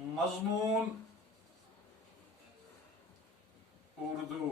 मजमून Urdu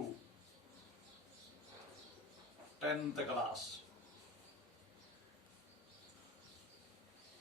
10th class.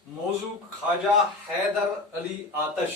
मौजू ख्वाजा हैदर अली आतश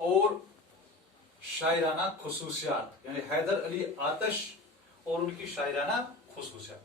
और शायराना खुसूसियात, यानी हैदर अली आतश और उनकी शायराना खुसूसियात।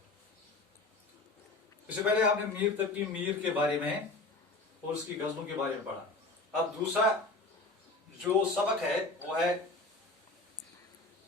इससे पहले आपने मीर तकी मीर के बारे में और उसकी गजलों के बारे में पढ़ा। अब दूसरा जो सबक है वो है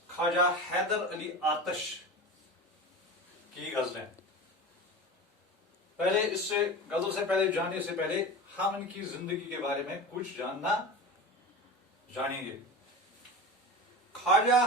ख्वाजा हैदर अली आतश की गजलें। पहले इससे गजल से पहले जानने से पहले हम इनकी जिंदगी के बारे में कुछ जानेंगे। ख्वाजा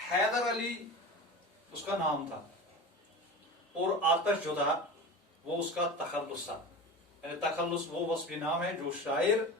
हैदर अली उसका नाम था और आतश जो था वो उसका तखल्लुस था। यानी तखल्लुस वो वस्फी नाम है जो शायर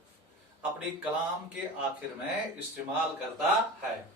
अपनी कलाम के आखिर में इस्तेमाल करता है।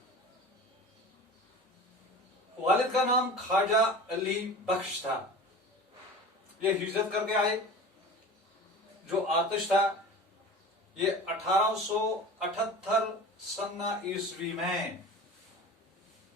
वालिद का नाम ख्वाजा अली बख्श था। ये हिजरत करके आए। जो आतिश था ये 1878 सन्ना ईस्वी में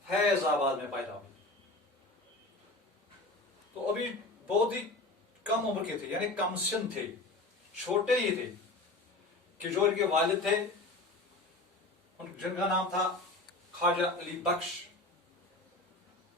फैजाबाद में पैदा हुए। तो अभी बहुत ही कम उम्र के थे, यानी कमसिन थे, छोटे ही थे कि जो इनके वालिद थे जिनका नाम था ख्वाजा अली बख्श,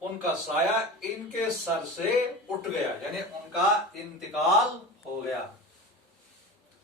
उनका साया इनके सर से उठ गया, यानी उनका इंतकाल हो गया।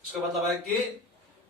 इसका मतलब है कि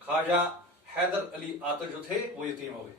ख्वाजा हैदर अली आतश जो थे वो यतीम हो गए।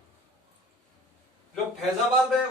जो फैजाबाद में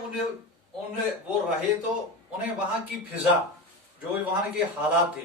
उन्हें वो रहे तो उन्हें वहां की फिजा, जो वहां के हालात थे,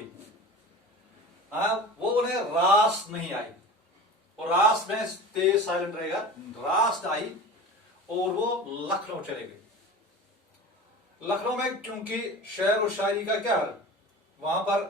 वो उन्हें रास नहीं आई। और रास में तेज साइलेंट रहेगा, रास आई और वो लखनऊ चले गए। लखनऊ में क्योंकि शेर और शायरी का क्या है, वहां पर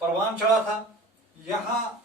परवान चढ़ा था। यहां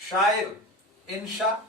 शायर इंशा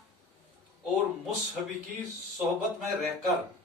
और मुसहबी की सोहबत में रहकर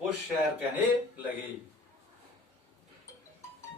वो शेर कहने लगे।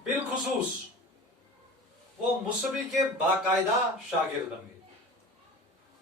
बिलखुसूस वो मुसहबी के बाकायदा शागिर्द बन गए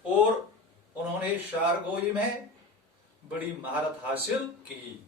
और उन्होंने शारगोई में बड़ी महारत हासिल की।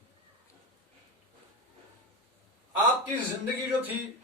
आपकी जिंदगी जो थी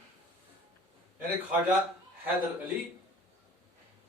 यानी ख्वाजा हैदर अली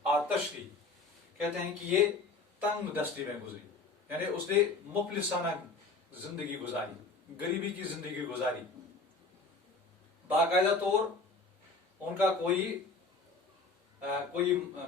आतश की, कहते हैं कि ये तंग दस्ती में गुजरी, यानी उसने मुफलिसाना जिंदगी गुजारी, गरीबी की जिंदगी गुजारी। बाकायदा तौर उनका कोई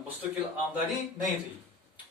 मुस्तकिल आमदनी नहीं थी।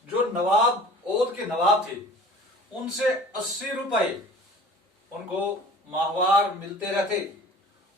जो नवाब औद के नवाब थे उनसे 80 रुपए उनको माहवार मिलते रहते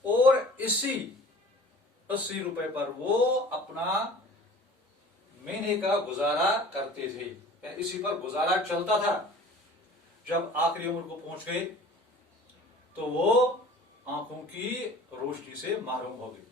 और इसी 80 रुपए पर वो अपना महीने का गुजारा करते थे, इसी पर गुजारा चलता था। जब आखिरी उम्र को पहुंच गए तो वो आंखों की रोशनी से महरूम हो गए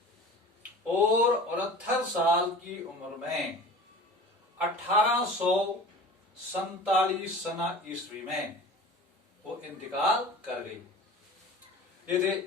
और 69 साल की उम्र में 1847 सना ईस्वी में वो इंतकाल कर गए। ये थे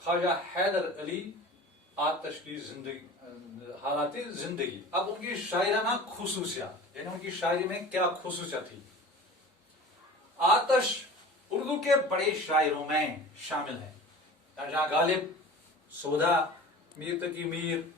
ख्वाजा हैदर अली आतश की जिंदगी, हालात जिंदगी। अब उनकी शायराना खुसूसियात, यानी उनकी शायरी में क्या खुसूसियात थी। आतश उर्दू के बड़े शायरों में शामिल है। जहां गालिब, सोधा, मीर तकी मीर,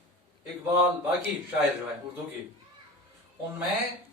इकबाल, बाकी शायर जो है उर्दू की, उनमें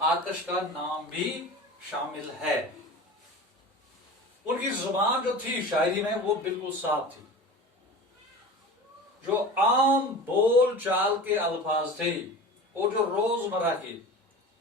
आतश का नाम भी शामिल है। उनकी जुबान जो थी शायरी में वो बिल्कुल साफ थी। जो आम बोल चाल के अल्फाज थे और जो रोजमर्रा के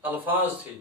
अल्फाज थे,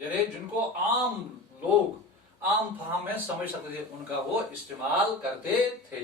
यानी जिनको आम लोग आम फहम में समझ सकते थे, उनका वो इस्तेमाल करते थे।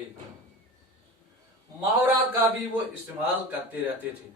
मुहावरात का भी वो इस्तेमाल करते रहते थे।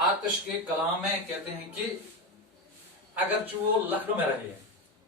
आतिश के कलाम में कहते हैं कि अगर वो लखनऊ में रहे हैं,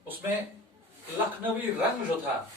उसमें लखनवी रंग जो था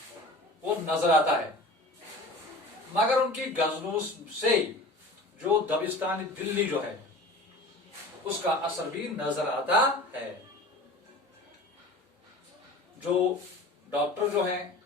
वो नजर आता है, मगर उनकी गजलों से जो दबिस्तानी दिल्ली जो है उसका असर भी नजर आता है। जो डॉक्टर जो हैं,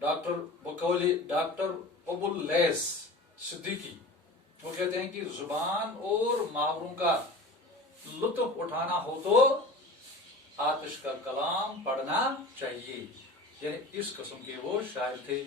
डॉक्टर बकौली डॉक्टर अबुल लैस सिद्दीकी, वो कहते हैं कि जुबान और मुहावरों का लुत्फ उठाना हो तो आतिश का कलाम पढ़ना चाहिए। यानी इस किस्म के वो शायर थे।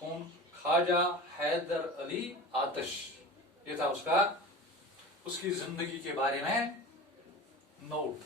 कौन? ख्वाजा हैदर अली आतिश। ये था उसकी जिंदगी के बारे में नोट।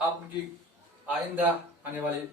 अब उनकी आइंदा आने वाले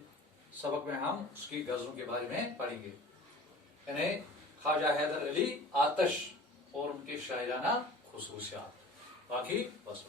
सबक में हम उसकी गजलों के बारे में पढ़ेंगे। यानी ख्वाजा हैदर अली आतिश और उनके शायराना खुसूसियात। बाकी बस।